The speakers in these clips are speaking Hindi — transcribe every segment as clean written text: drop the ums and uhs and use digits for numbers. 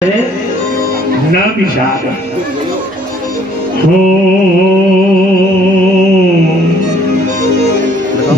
न विषाद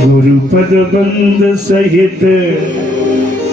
गुरुपद बंद सहित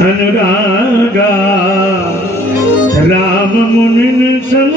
अनुरागा राम मुनिन सन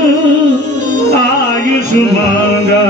आयुष मांगा।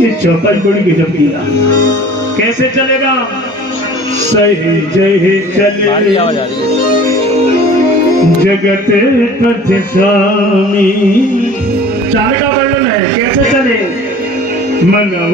ये चौपाई बड़ी गजब की है। कैसे चलेगा? सही जय चले जगत पथ स्वामी। चाल का वर्णन है कैसे चले। मनव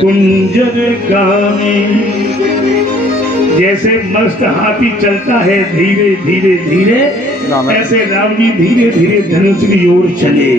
कुंजर गामी। जैसे मस्त हाथी चलता है धीरे धीरे धीरे, ऐसे राम जी धीरे धीरे धनुष की ओर चले।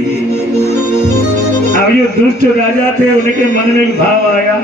अब ये दुष्ट राजा थे, उनके मन में एक भाव आया,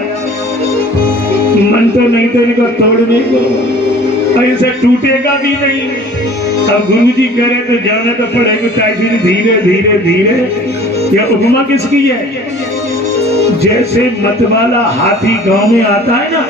मन तो नहीं तो इनको तोड़ने को, ऐसे टूटेगा भी नहीं। अब गुरु जी करे तो जाना तो पड़ेगा। कैसे धीरे धीरे धीरे। यह उपमा किसकी है? जैसे मतवाला हाथी गांव में आता है ना,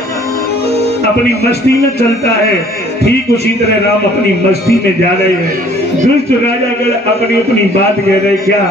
अपनी मस्ती में चलता है, ठीक उसी तरह राम अपनी मस्ती में जा रहे हैं। दुष्ट राजा अगर अपनी अपनी बात कह रहे, क्या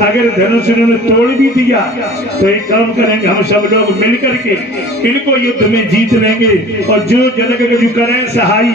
अगर धनुष इन्होंने तोड़ भी दिया तो एक काम करेंगे, हम सब लोग मिलकर के इनको युद्ध में जीत लेंगे, और जो जनक जो करें सहाई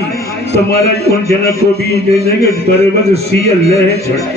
तो महाराज उन जनक को भी दे देंगे। बस सिया लहे छोड़ाए।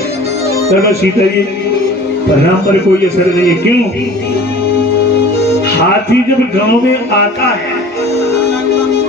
चलो सीता जी, राम पर कोई असर नहीं है। क्यों? हाथी जब गांव में आता है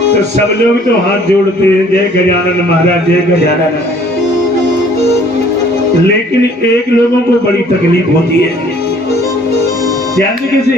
तो सब लोग तो हाथ जोड़ते हैं, जय गजानन महाराज, जय गजानन। लेकिन एक लोगों को बड़ी तकलीफ होती है। जानते कैसे?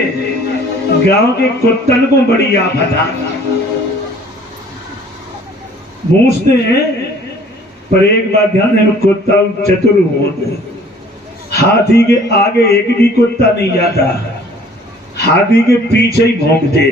गांव के कुत्तन को बड़ी आफत है। पूछते हैं, पर एक बात ध्यान देना, कुत्ता चतुर होते। हाथी के आगे एक भी कुत्ता नहीं जाता, हाथी के पीछे ही भौंकते,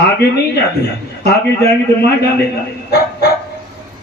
आगे नहीं जाते। आगे जाएंगे तो मार डालेगा।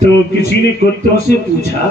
तो किसी ने कुत्तों से पूछा,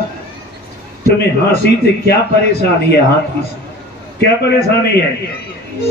तुम्हें हाथी से क्या परेशानी है? हाथी से क्या परेशानी है?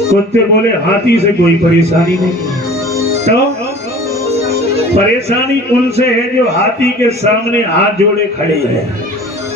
कुत्ते बोले, हाथी से कोई परेशानी नहीं। तो परेशानी उनसे है जो हाथी के सामने हाथ जोड़े खड़े हैं,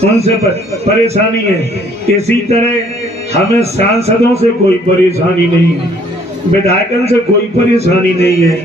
उनसे परेशानी है। इसी तरह हमें सांसदों से कोई परेशानी नहीं है, विधायकों से कोई परेशानी नहीं है,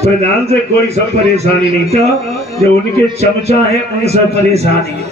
प्रधान से कोई सब परेशानी नहीं। तो जो उनके चमचा है उनसे परेशानी है,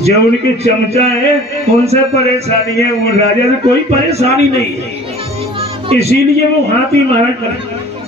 जो उनके चमचा है उनसे परेशानी है, वो राजा से कोई परेशानी नहीं है। इसीलिए वो हाथी मारा कर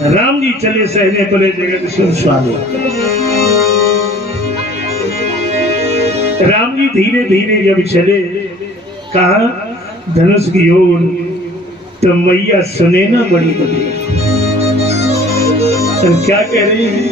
राम जी चले सहने पड़े जगत सुन स्वामी। राम जी धीरे धीरे जब चले, कहा धनुष की ओर, तो मैया सुने ना बड़ी दुखी। तो क्या कह रहे हैं?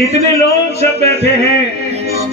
इतने लोग सब बैठे हैं,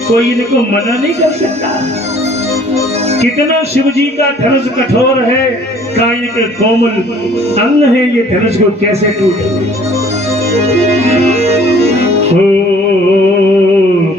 कोई इनको मना नहीं कर सकता। कितना शिव जी का धनुष कठोर है, कायन के कोमल अंग है, ये धनुष को कैसे टूटे। हो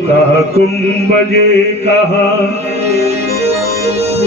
कहा कुंभजे, कहा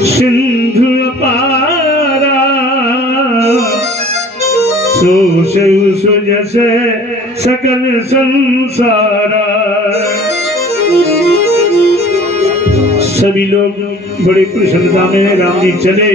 सिंधु अपारा, सो जैसे सकल संसारा। सभी लोग बड़ी प्रसन्नता में राम जी चले।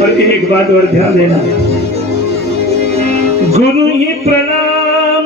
और एक बात और ध्यान देना, गुरु ही प्रणाम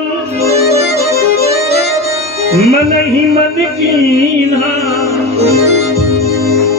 मन ही मन कीन्हा।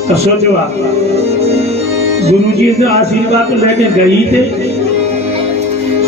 तो सोचो आप, गुरु जी से आशीर्वाद लेके गई थे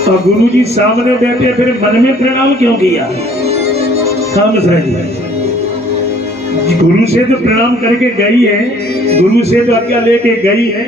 और गुरु जी सामने बैठे, फिर मन में प्रणाम क्यों किया? काम समझ। गुरु से तो प्रणाम करके गई है, गुरु से तो आज्ञा लेके गई है,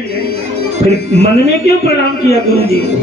फिर मन में क्यों प्रणाम किया गुरु जी को?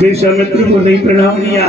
विश्वामित्र को नहीं प्रणाम किया,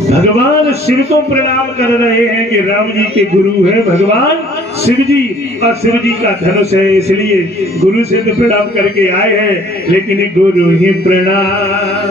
भगवान शिव को प्रणाम कर रहे हैं कि राम जी के गुरु है भगवान शिव जी, और शिव जी का धनुष है, इसलिए गुरु से तो प्रणाम करके आए हैं। लेकिन गुरु ही प्रणाम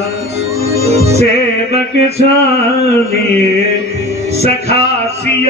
सेवक स्वामी सखा सिय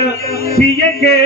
पिय के।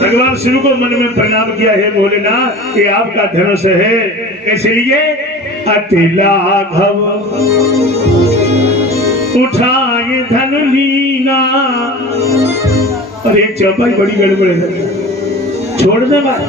भगवान शिव को मन में प्रणाम किया है, भोलेनाथ ये आपका धनुष है, इसलिए अति लाघव उठाए धन लीना। अरे चौपाई बड़ी गड़बड़ है, छोड़ दे भाई।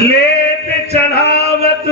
लेत चढ़ावत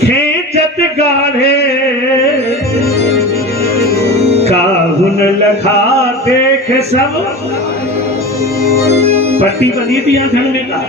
खेचत गाढ़े, काहुन लखा देख सब। पट्टी बनी थी यहाँ धन में का,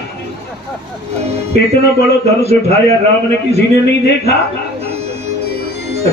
इतना बड़ा धनुष उठाया राम ने, किसी ने नहीं देखा।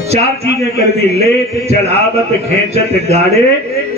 चार चीजें कर दी, लेत चढ़ावत खेचत गाड़े,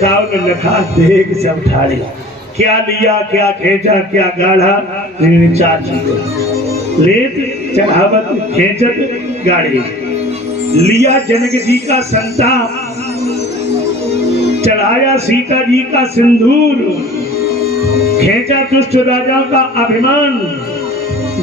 काहुन लखा देख सब ठाड़े। क्या लिया, क्या खेचा, क्या गाढ़ा, इन्होंने चार चीजें। लेत चढ़ावत खेचत गाड़े। लिया जनक जी का संताप, चढ़ाया सीता जी का सिंदूर, खेचा दुष्ट राजा का अभिमान,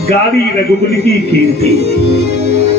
गाड़ी रघुकुल की कीर्ति।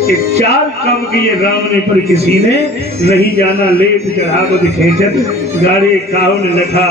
ये चार काम किए राम ने, पर किसी ने नहीं जाना। लेत चढ़ावत खेचत गाड़े, काहुन लखा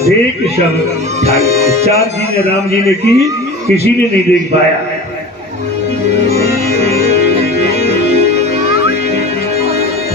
देख सब ठाड़े। चार चीजें राम जी ने की, किसी ने नहीं देख पाया।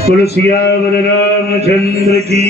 बोलो सियावर रामचंद्र की।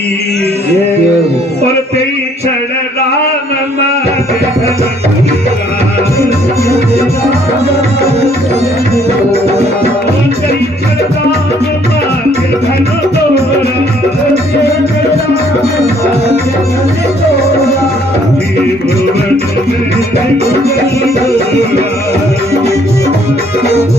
और तेई क्षण राम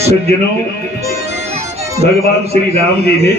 सज्जनों, भगवान श्री राम जी ने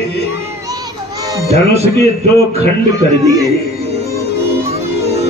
धनुष के दो खंड कर दिए।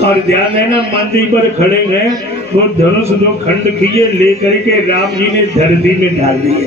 और ध्यान है ना, मंदिर पर खड़े हैं, वो धनुष दो खंड किए, लेकर के राम जी ने धरती में डाल दिए।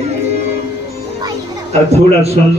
अब थोड़ा सुन,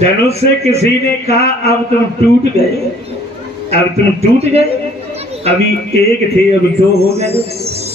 धनुष से किसी ने कहा अब तुम टूट गए, अब तुम टूट गए। अभी एक थे, अब दो हो गए,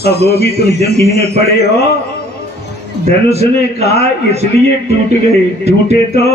अब वो भी तुम जमीन में पड़े हो। धनुष ने कहा इसलिए टूट गए, टूटे तो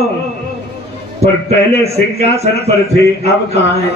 पर पहले सिंहासन पर थे, अब कहाँ है।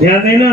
ध्यान देना,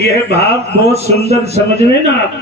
यह भाव बहुत सुंदर समझ लेना आप।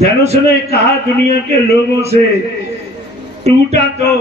धनुष ने कहा दुनिया के लोगों से, टूटा तो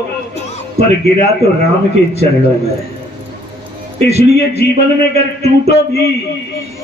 पर गिरा तो राम के चरणों में। इसलिए जीवन में अगर टूटो भी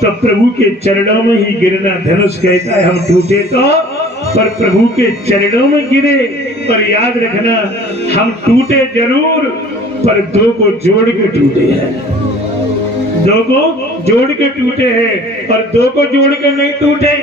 तो प्रभु के चरणों में ही गिरना। धनुष कहता है हम टूटे तो पर प्रभु के चरणों में गिरे। पर याद रखना, हम टूटे जरूर पर दो को जोड़ के टूटे हैं, दो को जोड़ के टूटे हैं, और दो को जोड़ के नहीं टूटे।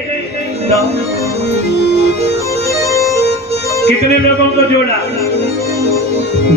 कितने लोगों को जोड़ा?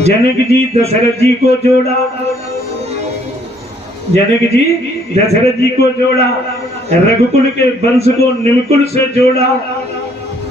जनक जी दशरथ जी को जोड़ा, जनक जी दशरथ जी को जोड़ा, रघुकुल के वंश को निमकुल से जोड़ा,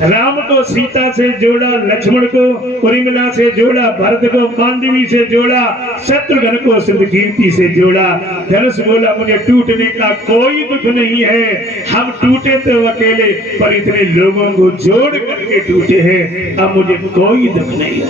राम को सीता से जोड़ा, लक्ष्मण को उर्मिला से जोड़ा, भरत को मांडवी से जोड़ा, शत्रुघ्न को श्रुतकीर्ति से जोड़ा। धनुष बोला मुझे टूटने का कोई दुख नहीं है, हम टूटे तो अकेले पर इतने लोगों को जोड़ करके टूटे हैं, अब मुझे कोई दुख नहीं है।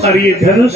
और ये धनुष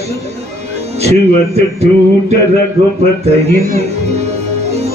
छुअत टूट रघुपति।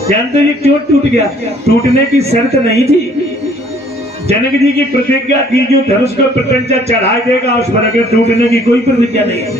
जानते ये क्यों टूट गया? टूटने की शर्त नहीं थी। जनक जी की प्रतिज्ञा थी जो धनुष को प्रत्यंचा चढ़ा देगा उस पर, अगर टूटने की कोई प्रतिज्ञा नहीं है।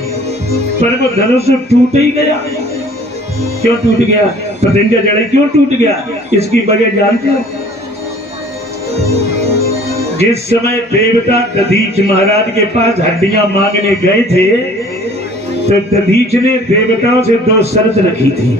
पर वो धनुष टूट ही गया। क्यों टूट गया? प्रतिज्ञा जड़े क्यों टूट गया? इसकी वजह जानते हो? जिस समय देवता दधीच महाराज के पास हड्डियां मांगने गए थे तो दधीच ने देवताओं से दो शर्त रखी थी।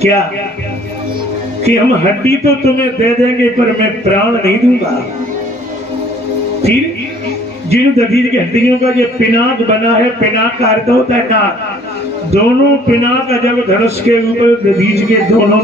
क्या? कि हम हड्डी तो तुम्हें दे देंगे पर मैं प्राण नहीं दूंगा। फिर जिन दधीच की हड्डियों का जो पिनाक बना है, पिनाक का अर्थ होता है नाक, दोनों पिनाक जब धनुष के ऊपर दधीच के दोनों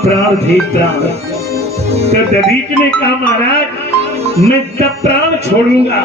प्राण थे, प्राण। तो दधीच ने कहा महाराज मैं तब प्राण छोड़ूंगा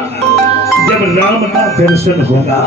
जब राम का दर्शन होगा,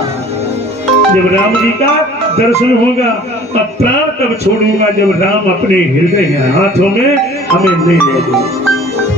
जब राम जी का दर्शन होगा। अब प्राण तब छोड़ूंगा जब राम अपने हृदय हाथों में हमें ले लेंगे।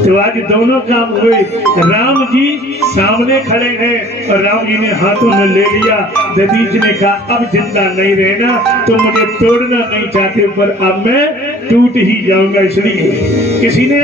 तो आज दोनों काम हुए। राम जी सामने खड़े हैं और राम जी ने हाथों में ले लिया। दधीच ने कहा अब जिंदा नहीं रहना, तो मुझे तोड़ना नहीं चाहते, पर अब मैं टूट ही जाऊंगा। इसलिए किसी ने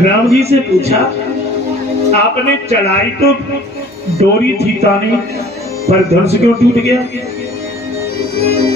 राम जी से पूछा, आपने चढ़ाई तो डोरी थी तानी, पर धनुष क्यों टूट गया?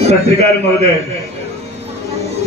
पत्रकार महोदय,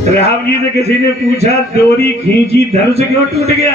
राम जी से किसी ने पूछा, डोरी खींची धनुष क्यों टूट गया?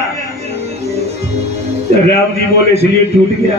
राम जी बोले इसलिए टूट गया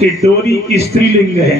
कि डोरी स्त्रीलिंग है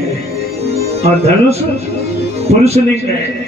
और धनुष पुरुषलिंग है,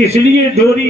इसलिए डोरी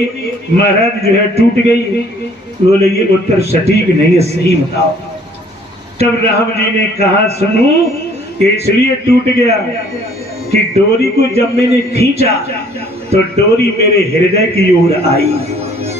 महाराज जो है टूट गई। बोले ये उत्तर सटीक नहीं है, सही बताओ। तब राम जी ने कहा, सुनो, इसलिए टूट गया कि डोरी को जब मैंने खींचा तो डोरी मेरे हृदय की ओर आई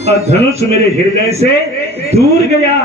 और धनुष मेरे हृदय से दूर गया।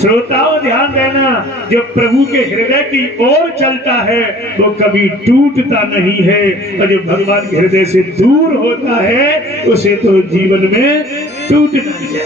श्रोताओं ध्यान देना, जो प्रभु के हृदय की ओर चलता है वो कभी टूटता नहीं है, और जो भगवान के हृदय से दूर होता है उसे तो जीवन में टूटना ही है।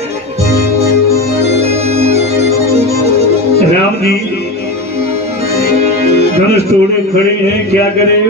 राम जी धनुष तोड़े खड़े हैं, क्या करें?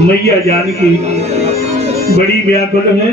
मैया जानकी बड़ी व्याकुल है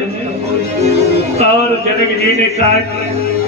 और जनक जी ने कहा,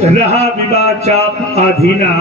रहा विवाह चाप आधीना,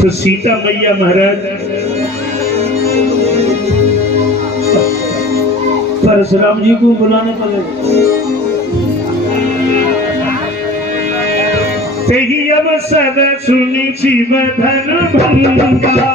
तो सीता मैया महाराज परशुराम जी को बुलाने पड़ेगा। तेही अब सब सुनी शिव धन भंगा,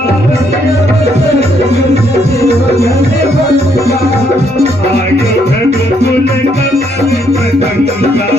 आयु रघुकुल कमल पतंगा,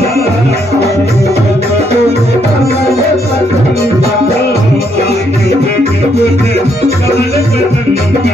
आयु रघुकुल कमल पतंगा।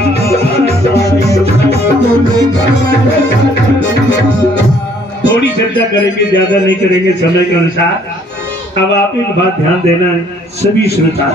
थोड़ी श्रद्धा करेंगे, ज्यादा नहीं करेंगे समय के अनुसार। अब आप एक बात ध्यान देना है सभी श्रोता,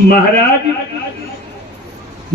महाराज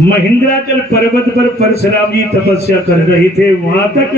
महेंद्राचल पर्वत पर परशुराम जी तपस्या कर रहे थे, वहां तक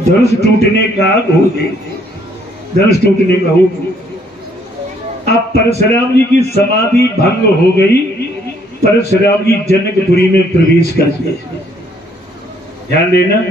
धनुष टूटने का हो गई, धनुष टूटने का हो गई। अब परशुराम जी की समाधि भंग हो गई, परशुराम जी जनकपुरी में प्रवेश करते। ध्यान देना,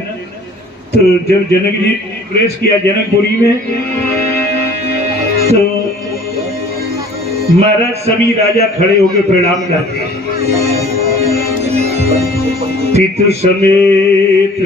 तो जब जनक जी प्रवेश किया जनकपुरी में, तो महाराज सभी राजा खड़े होकर प्रणाम करते हैं। पितु समेत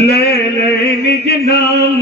ले ले निज नाम,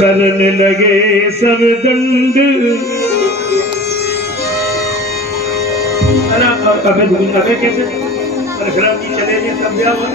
करने लगे सब दंड। अबे कैसे परशुराम जी चले गए, तब क्या हुआ?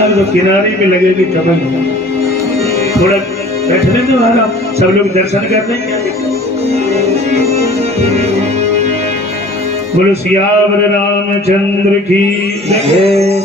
अब तो किनारे में लगेगी कमल, थोड़ा बैठने दो आराम, सब लोग दर्शन कर लेंगे। बोलो सियावर रामचंद्र की जय।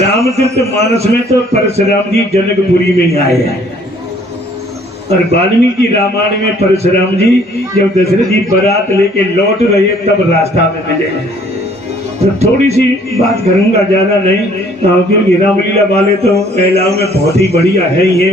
रामचरित मानस में तो परशुराम जी जनकपुरी में ही आए हैं, और वाल्मीकि रामायण में परशुराम जी जब दशरथ जी बारात लेके लौट रहे तब रास्ता में मिले। तो थोड़ी सी बात करूंगा, ज्यादा नहीं, क्योंकि रामलीला वाले तो महिलाओं में बहुत ही बढ़िया है ही है,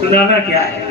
सुनाना क्या है।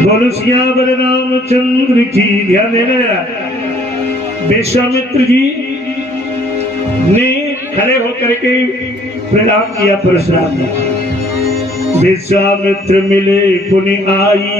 बोलो सियावर रामचंद्र की। ध्यान देना, विश्वामित्र जी ने खड़े होकर के प्रणाम किया परशुराम जी। विश्वामित्र मिले पुनि आई,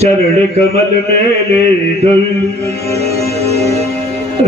चरण कमल में ले गए।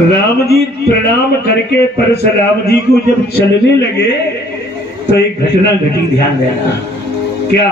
राम जी प्रणाम करके परशुराम जी को जब चलने लगे तो एक घटना घटी, ध्यान देना। क्या?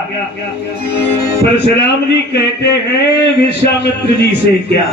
परशुराम जी कहते हैं विश्वामित्र जी से, क्या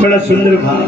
बड़ा सुंदर भाव,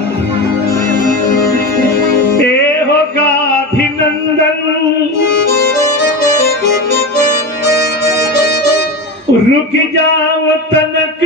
ए हो गाधिनंदन रुक जाओ तनक,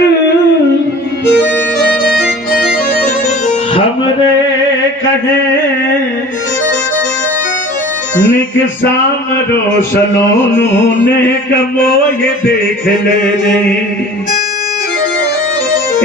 हमरे कहे निक सामरो सलोनू ने कबो ये देख ले।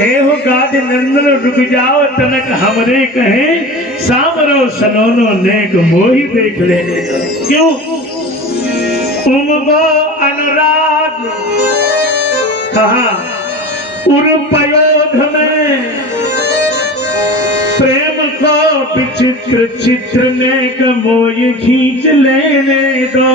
एहो गाद नंदन रुक जाओ तनक हमरे कहे सामरो सनोनो नेक मोही देख लेने दो। क्यों उमगो अनुराग कहा उर्पयोध में प्रेम को विचित्र चित्र नेक मोही खींच लेने दो।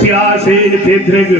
प्यासे थे दृग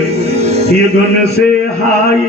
युगन से हाय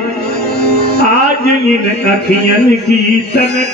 आज इन अखियन की तनक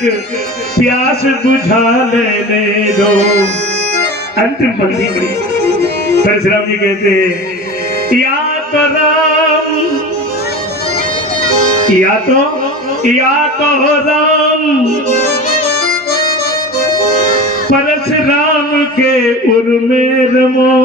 प्यास बुझा लेने दो। अंतिम पंक्ति बड़ी परशुराम जी कहते हैं या तो राम या तो राम परशुराम के उर में रमो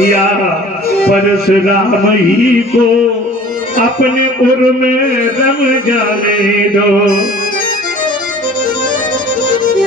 या परशुराम ही को अपने उर में रम जाने दो।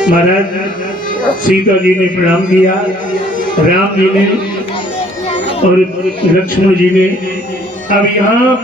महाराज सीता जी ने प्रणाम किया, राम जी ने और लक्ष्मण जी ने। अब यहाँ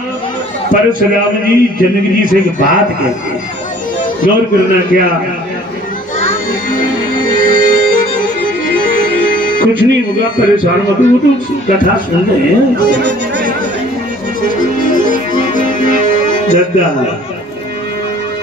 परशुराम जी जनक जी से एक बात कहते हैं, गौर करना। क्या कुछ नहीं होगा, परेशान मत हो, तो कथा सुन रहे हैं। दद्दा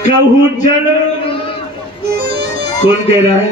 कहू जड़ कौन कह रहा है?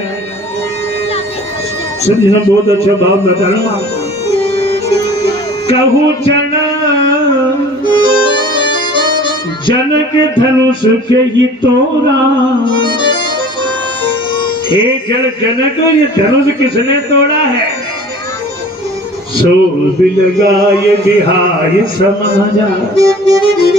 सुनिए, बहुत अच्छा भाव बता रहा हूं। कहू चना जनक धनुष के ही तोड़ा। हे जड़ जनक, ये धनुष किसने तोड़ा है? सो बिलगाय बिहाय समाजा।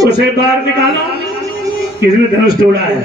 उसे बाहर निकालो, किसने धनुष तोड़ा है,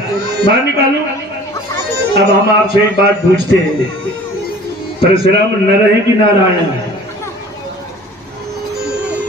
बाहर निकालो। अब हम आपसे एक बात पूछते हैं, परशुराम नर है कि नारायण है?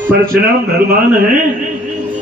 परशुराम भगवान है।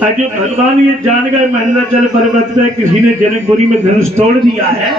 आज भगवान ये जान गए महेंद्राचल पर्वत पे किसी ने जनकपुरी में धनुष तोड़ दिया है,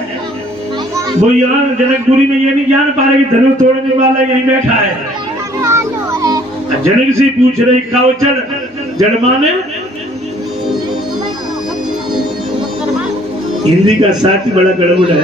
वो यहाँ जनकपुरी में ये नहीं जान पा रहे कि धनुष तोड़ने वाला यहीं बैठा है। जनक से पूछ रही कावचर जड़माने, हिंदी का साथी बड़ा गड़बड़ है।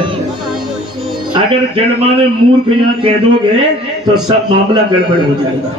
अगर जड़माने मूर्ख यहाँ कह दोगे तो सब मामला गड़बड़ हो जाएगा।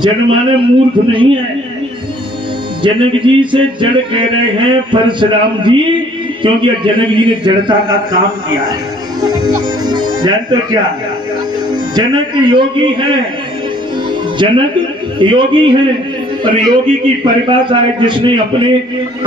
जड़माने मूर्ख नहीं है, जनक जी से जड़ कह रहे हैं परशुराम जी, क्योंकि जनक जी ने जड़ता का काम किया है। जानते हो क्या? जनक योगी है, जनक योगी है। और योगी की परिभाषा है जिसने अपने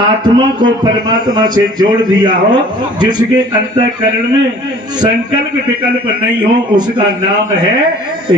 आत्मा को परमात्मा से जोड़ दिया हो, जिसके अंतःकरण में संकल्प विकल्प नहीं हो, उसका नाम है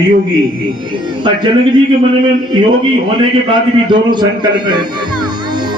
योगी। और जनक जी के मन में योगी होने के बाद भी दोनों संकल्प है।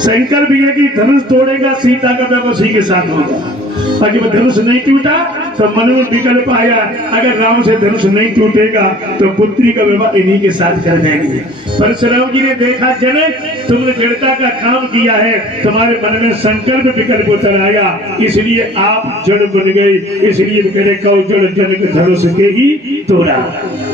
संकल्प यह कि धनुष तोड़ेगा, सीता का विवाह उसी के साथ होगा। और जब धनुष नहीं टूटा तो मन में विकल्प आया, अगर राम से धनुष नहीं टूटेगा तो पुत्री का विवाह इन्हीं के साथ कर देंगे। परशुराम जी ने देखा जनक तुमने जड़ता का काम किया है, तुम्हारे मन में संकल्प विकल्प उतर आया, इसलिए आप जड़ बन गए। इसलिए करे कौ जड़ जनक धनुष के ही तोड़ा।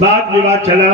बात विवाद चला,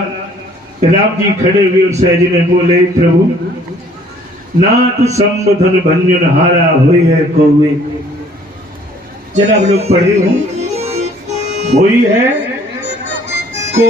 राम जी खड़े हुए और सहज ने बोले, प्रभु नाथ संबोधन भंजन हारा हुई है कौवे। जनाब लोग पढ़े हो, हुई है को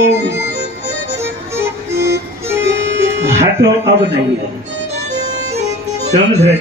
हटो अब नहीं है। समझ रहे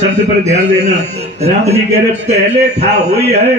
शब्द पर ध्यान देना। राम जी कह रहे पहले था हुई है,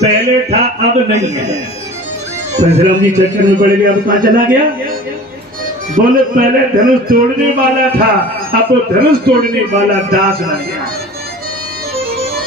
पहले था अब नहीं है। परशुराम जी चक्कर में पड़ गए, अब कहां चला गया? बोले पहले धनुष तोड़ने वाला था, अब वो धनुष तोड़ने वाला दास बन गया।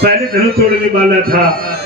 पहले धनुष तोड़ने वाला था,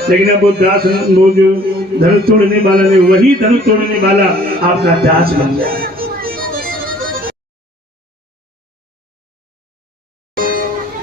लेकिन अब वो दास, वो जो धनुष तोड़ने वाला ने, वही धनुष तोड़ने वाला आपका दास बन गया।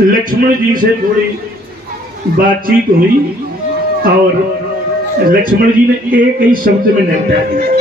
लक्ष्मण जी से थोड़ी बातचीत हुई और लक्ष्मण जी ने एक ही शब्द में निपटा दिया।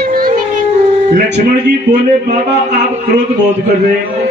लक्ष्मण जी बोले, बाबा आप क्रोध बहुत कर रहे हैं,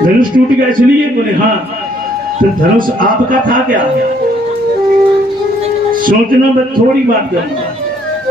धनुष टूट गया इसलिए? बोले हाँ। तो धनुष आपका था क्या? सोचना मैं थोड़ी बात करूंगा।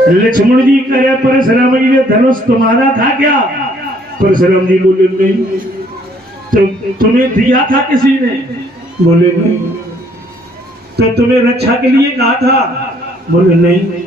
लक्ष्मण जी करे परशुराम जी ने धनुष तुम्हारा था क्या? परशुराम जी बोले नहीं। तो तुम्हें दिया था किसी ने? बोले नहीं। तो तुम्हें रक्षा के लिए कहा था? बोले नहीं।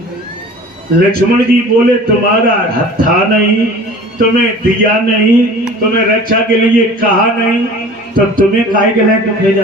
लक्ष्मण जी बोले तुम्हारा था नहीं, तुम्हें दिया नहीं, तुम्हें रक्षा के लिए कहा नहीं, तो तुम्हें काहे के लिए तुम भेजा?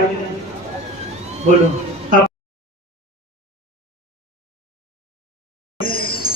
बोलो। अब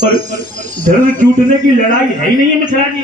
और धनुष टूटने की लड़ाई है ही नहीं है मिश्रा जी,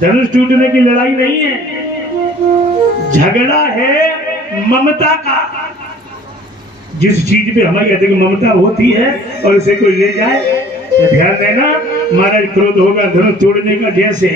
धनुष टूटने की लड़ाई नहीं है, झगड़ा है ममता का। जिस चीज पे हमारी अधिक ममता होती है और इसे कोई ले जाए तो ध्यान देना महाराज क्रोध होगा धनुष तोड़ने का। जैसे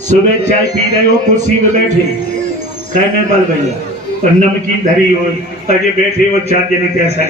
सुबह चाय पी रहे हो, कुर्सी में बैठे कह में बल भैया और नमकीन धरी हो, अजय बैठे हो चांदनी कैसा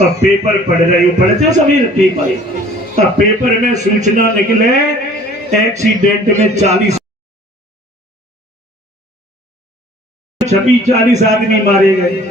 और पेपर पढ़ रहे हो, पढ़ते हो सभी पेपर, और पेपर में सूचना निकले एक्सीडेंट में 40 आदमी मारे गए।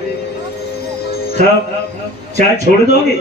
चाय छोड़ दोगे?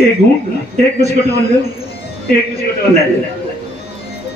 एक घूट एक बिस्कुट बन लो, एक बिस्कुट बन ले।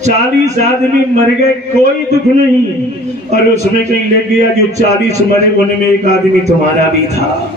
40 आदमी मर गए, कोई दुख नहीं, और उसमें कहीं ले गया जो 40 मरे उनमें एक आदमी तुम्हारा भी था।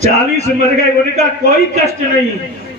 40 मर गए उनका कोई कष्ट नहीं,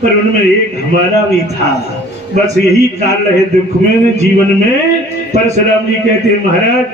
पर उनमें एक हमारा भी था। बस यही कारण है दुख में जीवन में। परशुराम जी कहते हैं महाराज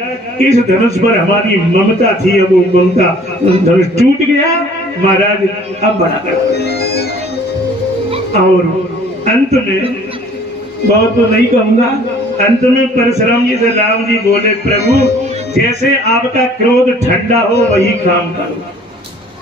इस धनुष पर हमारी ममता थी, अब वो ममता धनुष टूट गया महाराज, अब बड़ा कर। और अंत में बहुत तो नहीं कहूंगा, अंत में परशुराम जी से राम जी बोले प्रभु जैसे आपका क्रोध ठंडा हो वही काम करो,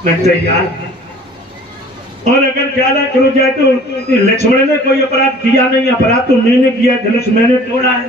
मैं तैयार। और अगर ज्यादा क्रोध जाए तो लक्ष्मण ने कोई अपराध किया नहीं, अपराध तो मैंने किया, धनुष मैंने तोड़ा है,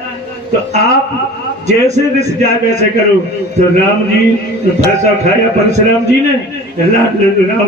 तो आप जैसे रिस जाए वैसे करो। तो राम जी ने फरसा उठाया, परशुराम जी ने, राम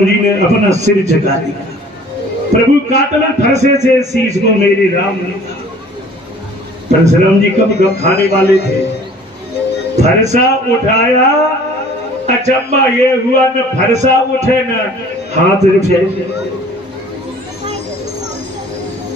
जी ने अपना सिर झुका दिया, प्रभु काटल फरसे से शीश को मेरे राम ने। परशुराम जी कब गम खाने वाले थे, फरसा उठाया, अचंबा ये हुआ न फरसा उठे न हाथ उठे।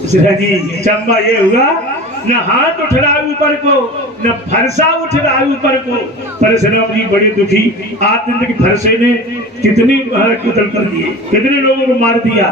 जी चंबा ये हुआ न हाथ उठ रहा ऊपर को न फरसा उठ रहा ऊपर को। परशुराम जी बड़े दुखी, आतंक की फरसे ने कितनी कत्ल कर दिए, कितने लोगों को मार दिया,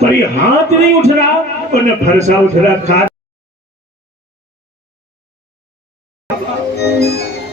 पर ये हाथ नहीं उठ रहा और न फरसा उठ रहा।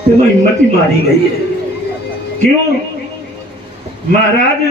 तो हिम्मत ही मारी गई है। क्यों महाराज,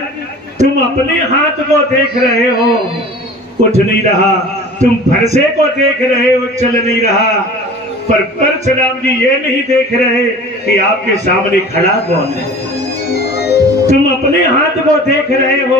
तुम अपने हाथ को देख रहे हो उठ नहीं रहा, तुम फरसे को देख रहे हो चल नहीं रहा, पर परशुराम जी ये नहीं देख रहे कि आपके सामने खड़ा कौन है। तुम अपने हाथ को देख रहे हो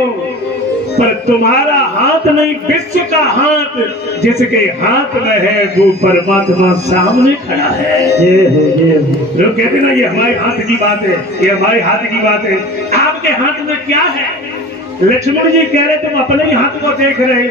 पर तुम्हारा हाथ नहीं, विश्व का हाथ जिसके हाथ में है वो परमात्मा सामने खड़ा है। लोग कहते ना ये हमारे हाथ की बात है, ये हमारे हाथ की बात है। आपके हाथ में क्या है? लक्ष्मण जी कह रहे तुम अपने ही हाथ को देख रहे हो,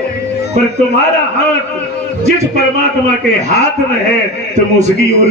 पर तुम्हारा हाथ जिस परमात्मा के हाथ में है तुम उसकी ओर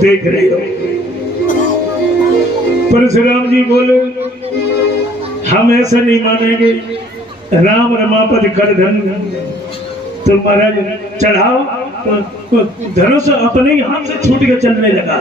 देख रहे हो। परशुराम जी बोले हम ऐसा नहीं मानेंगे, राम रमापद कर धन। तो महाराज चढ़ाओ, तो धनुष अपने ही हाथ से छूट के चलने लगा।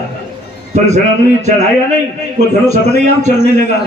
परशुराम ने चढ़ाया नहीं, वो धनुष अपने ही हाथ चलने लगा।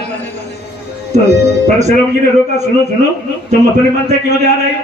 तो परशुराम जी ने रोका, सुनो सुनो तुम अपने मन से क्यों जा रहे हो?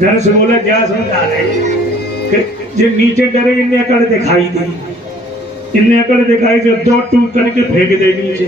धनुष बोला जा सुन जा रहे, जो नीचे करे इन्हें अकड़ दिखाई दी, इन्हें अकड़ दिखाई दे, 2 टूक करके फेंक दे नीचे,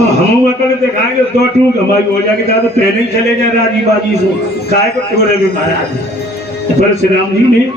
और हम अकड़ दिखाएंगे 2 टूक हमारी हो जाएगी, तो पहले ही चले जाए राजी बाजी से, काय को टोरे भी महाराज। परशुराम जी ने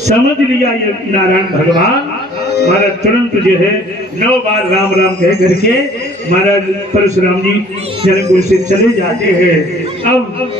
समझ लिया ये नारायण भगवान महाराज, तुरंत जो है 9 बार राम राम कह करके महाराज परशुराम जी जनकपुर से चले जाते हैं। अब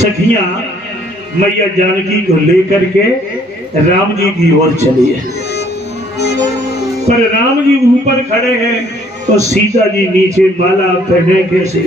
सखियां मैया जानकी को लेकर के राम जी की ओर चली है, पर राम जी ऊपर खड़े हैं और सीता जी नीचे माला पहने कैसे।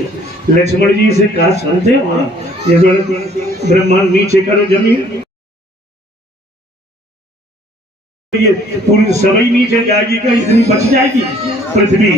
लक्ष्मण जी से कहा सुनते वहां ये ब्रह्मांड नीचे करो जमीन, ये पूरी सभी नीचे जाएगी का इतनी बच जाएगी पृथ्वी।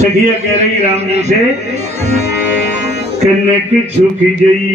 सखिया कह रही राम जी से, कनक झुक गई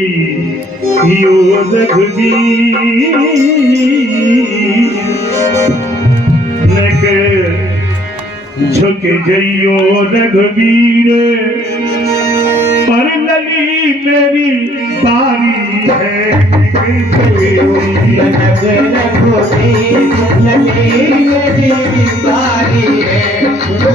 यो रघुवीर, कनक झुक गई यो रघुवीर, पर लली मेरी बारी है,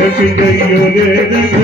झुक गई